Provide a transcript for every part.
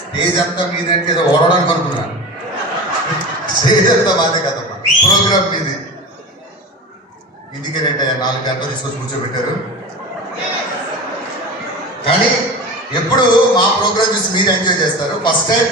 Stage అంతా మీదంటే ఏదో ఓడడానికి అనుకున్నాను. స్టేజ్ అంతా మాదే కదమ్మా, ప్రోగ్రామ్ మీది. ఇందుకేనంటే 4 గంటలు తీసుకొచ్చి కూర్చోబెట్టారు. కానీ ఎప్పుడు మా ప్రోగ్రామ్ చూసి మీరు ఎంజాయ్ చేస్తారు. ఫస్ట్ టైం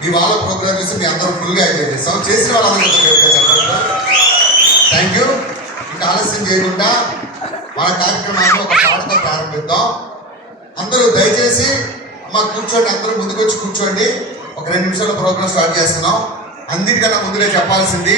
మీ వాళ్ళ ప్రోగ్రామ్ చూసి మీ అందరూ ఫుల్గా ఎంజాయ్ చేస్తాం. చేసిన వాళ్ళందరూ చెప్పండి. Thank you. ఇంకా ఆలస్యం చేయకుండా మన కార్యక్రమాన్ని ఒక పాటతో ప్రారంభిద్దాం. అందరూ దయచేసి అమ్మ కూర్చోండి, అందరూ ముందుకొచ్చి కూర్చోండి. ఒక 2 నిమిషాల ప్రోగ్రామ్ స్టార్ట్ చేస్తున్నాం. అన్నిటికన్నా ముందుగా చెప్పాల్సింది,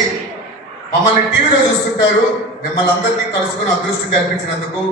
మమ్మల్ని టీవీలో చూస్తుంటారు, మిమ్మల్ని అందరినీ కలుసుకుని అదృష్టం కల్పించినందుకు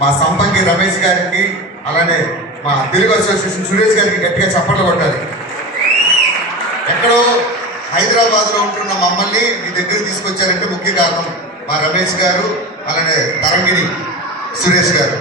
మా సంపంగి రమేష్ గారికి, అలానే మా తెలుగు అసోసియేషన్ సురేష్ గారికి గట్టిగా చప్పట్లు కొట్టాలి. ఎక్కడో హైదరాబాద్లో ఉంటున్న మమ్మల్ని మీ దగ్గరికి తీసుకొచ్చారంటే ముఖ్య కారణం మా రమేష్ గారు, అలానే తరంగిణి సురేష్ గారు.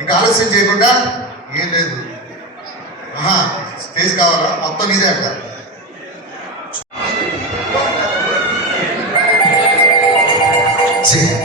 ఇంకా ఆలస్యం చేయకుండా, ఏం లేదు స్టేజ్ కావాలా, మొత్తం నీదే అంట.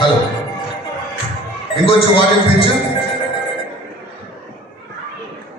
హలో, ఇంకొంచెం వాల్యూమ్ పెంచు.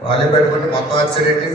వాల్యూమ్ పెట్టుకుంటే మొత్తం వచ్చేటి.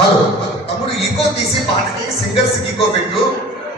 హలో తమ్ముడు, ఈకో తీసి పాటకి సింగర్స్ ఈకో పెట్టు.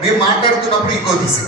మేము మాట్లాడుతున్నప్పుడు ఈకో తీసి.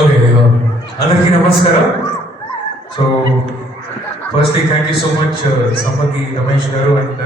ఓకే, అందరికీ నమస్కారం. So firstly thank you so much Sampangi Ramesh garu and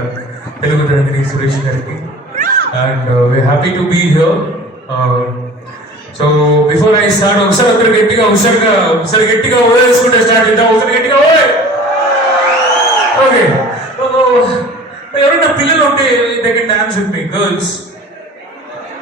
Telugu Tarangini Suresh గారికి. And we are happy to be here. So before I start, ఒకసారి అందరు గట్టిగా ఒకసారి గట్టిగా ఓవేసుకుంటే స్టార్ట్ చేద్దాం. ఒకసారి గట్టిగా ఓవే. ఓకే, ఎవరైనా పిల్లలు ఉంటే they can dance with me. Girls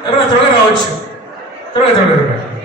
ఎవరైనా త్వరగా రావచ్చు, త్వరగా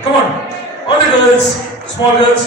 come on. All the girls, small girls,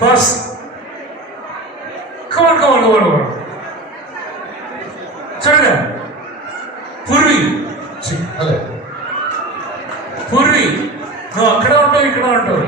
first. Come on. Chadda. Purvi. Hello. Purvi. No, akkada untavu.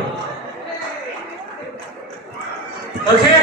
Okay?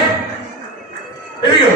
Here we go.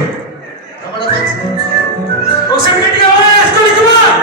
Come on, friends. Oh, sir, getting away. Come on.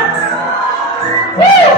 Woo!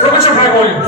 So much of high volume.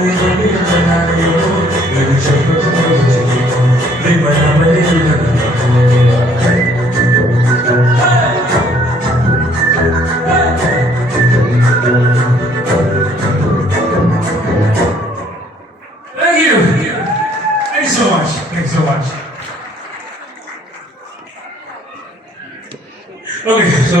Okay so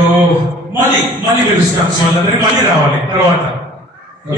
మళ్ళీ పిలుస్తాం so వాళ్ళందరికీ మళ్ళీ రావాలి తర్వాత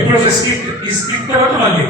ఇప్పుడు ఒక skit ఈ skit తర్వాత మళ్ళీ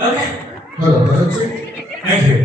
ఓకే హలో థ్యాంక్ యూ